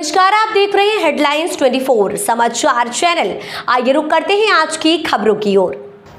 नमस्कार, आप देख रहे हैं हेडलाइंस 24 समाचार चैनल। आइए रुक करते हैं आज की खबरों की ओर।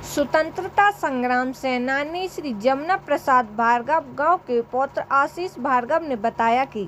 स्वतंत्रता संग्राम सेनानी श्री जमुना प्रसाद भार्गव गांव के पौत्र आशीष भार्गव ने बताया कि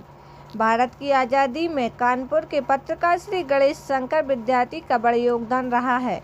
भारत की आज़ादी में कानपुर के पत्रकार श्री गणेश शंकर विद्यार्थी का बड़ा योगदान रहा है।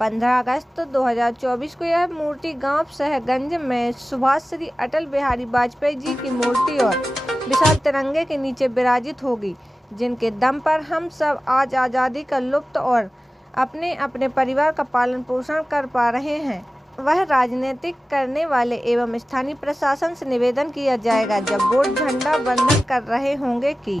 15 अगस्त 2024 को यह मूर्ति गांव सहगंज में सुभाष श्री अटल बिहारी वाजपेयी जी की मूर्ति और विशाल तिरंगे के नीचे विराजित होगी, जिनके दम पर हम सब आज आज़ादी का लुत्फ और अपने अपने परिवार का पालन पोषण कर पा रहे हैं। वह राजनीतिक करने वाले एवं स्थानीय प्रशासन से निवेदन किया जाएगा, जब वोट झंडा वंदन कर रहे होंगे, कि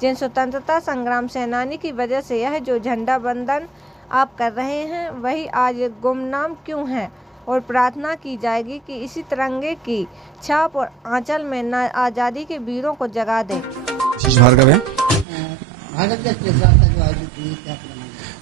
जिन स्वतंत्रता संग्राम सेनानी की वजह से यह जो झंडा वंदन आप कर रहे हैं वही आज गुमनाम क्यों हैं, और प्रार्थना की जाएगी कि इसी तिरंगे की छाप और आंचल में न आज़ादी के वीरों को जगा दें। भार्गव है।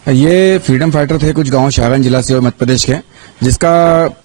ये फ्रीडम फाइटर थे कुछ गांव सारण जिला से और मध्य प्रदेश के, जिसका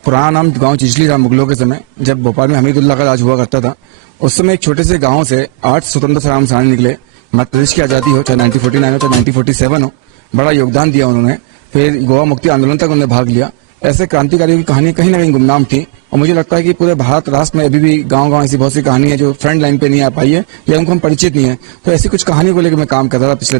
पुराना नाम गांव चिचली था। मुगलों के समय जब भोपाल में हमीदुल्लाह का राज हुआ करता था, उस समय एक छोटे से गांव से 8 स्वतंत्रता संग्राम सेनानी निकले। मध्य प्रदेश की आज़ादी हो, चाहे 1949 हो, चाहे 1947 हो, बड़ा योगदान दिया उन्होंने। फिर गोवा मुक्ति आंदोलन तक उन्होंने भाग लिया। ऐसे क्रांतिकारियों की कहानी कहीं ना कहीं गुमनाम थी, और मुझे लगता है कि पूरे भारत राष्ट्र में अभी भी गांव-गांव ऐसी बहुत सी कहानी है जो फ्रंट लाइन पे नहीं आ पाई है या उनको हम परिचित नहीं है। तो ऐसी कुछ कहानी को लेकर मैं काम कर रहा था पिछले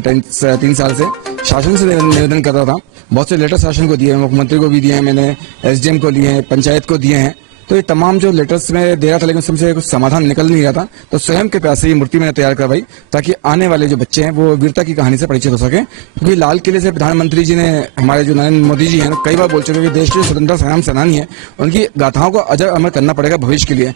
3 साल से। शासन से निवेदन कर रहा था, बहुत से लेटर शासन को दिए, मुख्यमंत्री को भी दिए हैं, मैंने एसडीएम को दिए हैं, पंचायत को दिए हैं। तो ये तमाम जो लेटर्स में दे रहा था, लेकिन उसमें कुछ समाधान निकल नहीं रहा था। तो स्वयं के प्यार से ये मूर्ति मैंने तैयार करवाई, ताकि आने वाले जो बच्चे हैं वो वीरता की कहानी से परिचित हो सके। क्योंकि लाल किले से प्रधानमंत्री जी ने, हमारे जो नरेंद्र मोदी जी हैं, कई बार बोल चुके हैं कि देश के स्वतंत्रता संग्राम सेनानी है, उनकी गाथाओं को अजर अमर करना पड़ेगा भविष्य के लिए,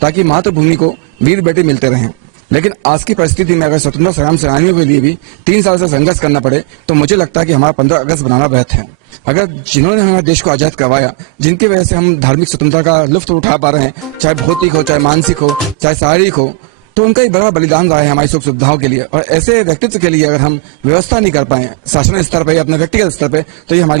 ताकि मातृभूमि को वीर बेटे मिलते रहें। लेकिन आज की परिस्थिति में अगर स्वतंत्रता संग्राम सेनानियों के लिए भी 3 साल से संघर्ष करना पड़े, तो मुझे लगता है कि हमारा 15 अगस्त बनाना व्यर्थ है। अगर जिन्होंने हमारे देश को आजाद करवाया, जिनकी वजह से हम धार्मिक स्वतंत्रता का लुत्फ उठा पा रहे हैं, चाहे भौतिक हो, चाहे मानसिक हो, चाहे शारीरिक हो, तो उनका एक बड़ा बलिदान रहा है हमारी सुख सुविधाओं के लिए। और ऐसे व्यक्तित्व के लिए अगर हम व्यवस्था नहीं कर पाए शासन स्तर पर या अपने व्यक्तिगत स्तर पर, तो ये हमारे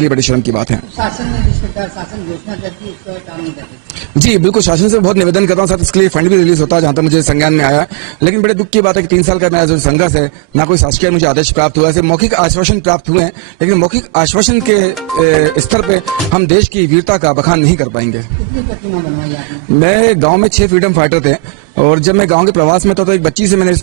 लिए बड़ी शर्म की बात है। शासन ने जिस प्रकार शासन घोषणा करती है, उसका काम नहीं करते। जी बिल्कुल, शासन से बहुत निवेदन करता हूँ सर। इसके लिए फंड भी रिलीज होता है, जहां तक मुझे संज्ञान में आया। लेकिन बड़े दुख की बात है कि 3 साल का मेरा जो संघर्ष है, ना कोई शासकीय मुझे आदेश प्राप्त हुआ है। मौखिक आश्वासन प्राप्त हुए हैं, लेकिन मौखिक आश्वासन के स्तर पे हम देश की वीरता का बखान नहीं कर पाएंगे। कितनी प्रतिमा बनवाई आपने? मैं गांव में 6 फ्रीडम फाइटर थे, और जब मैं गांव के प्रवास में था तो एक बच्ची से मैंने इस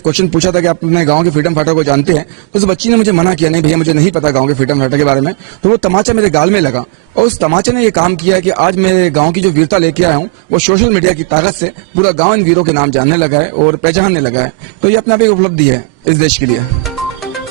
क्वेश्चन पूछा था कि आप अपने गांव के फ्रीडम फाइटर को जानते हैं। तो उस बच्ची ने मुझे मना किया, नहीं भैया मुझे नहीं पता गांव के फ्रीडम फाइटर के बारे में। तो वो तमाचा मेरे गाल में लगा, और उस तमाचे ने ये काम किया कि आज मेरे गांव की जो वीरता लेके आया हूँ, वो सोशल मीडिया की ताकत से पूरा गांव इन वीरों के नाम जानने लगा है और पहचानने लगा है। तो ये अपना भी एक उपलब्धि है इस देश के लिए।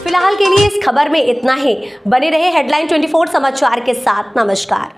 फिलहाल के लिए इस खबर में इतना ही। बने रहे हेडलाइन 24 समाचार के साथ। नमस्कार।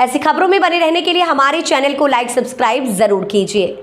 ऐसी खबरों में बने रहने के लिए हमारे चैनल को लाइक, सब्सक्राइब जरूर कीजिए।